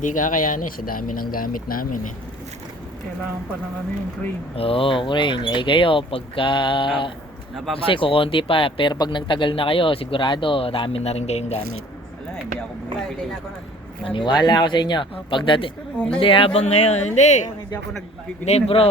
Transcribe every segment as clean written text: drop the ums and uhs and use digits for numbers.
Hindi kakayanin sa dami ng gamit namin eh. Kailangan pa ng ano yung crane. Oo, crane. Eh kayo, pagka... Kasi kukunti pa, pero pag nagtagal na kayo, sigurado, dami na rin kayong gamit. Wala, hindi ako bumibili. Maniwala ako sa inyo. Pagdating... Hindi, habang ngayon. Hindi. Hindi ako nagbibili. Hindi bro,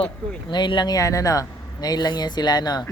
ngayon lang yan ano. Ngayon lang yan sila ano.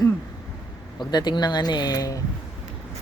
Pagdating ng ano eh,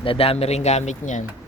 dadami rin gamit niyan.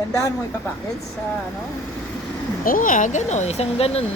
Gandahan mo ipapackage sa ano? Oo nga, ganun. Isang ganun.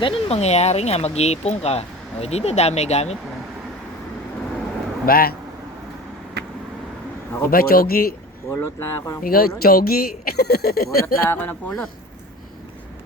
Ganun mangyayari nga, mag-iipon ka. O, dito dami gamit mo. Ba? Ako Iba, chogi. Pulot lang ako ng Ikaw, pulot. chogi. Pulot lang ako ng pulot.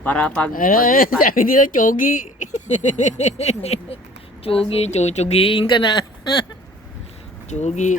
Para pag... Ano, sabi dito, chogi. Chogi, chuchugiin ka na. Chogi.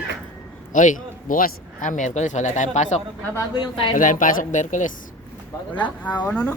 Oy, bukas. Merkules, wala tayong pasok. bago yung time Wala tayong pasok, Merkules. Wala? Ano?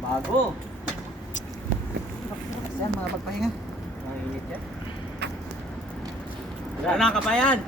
Bago. Saan mga pagpahinga? Ang init yan. Wala na kabayan.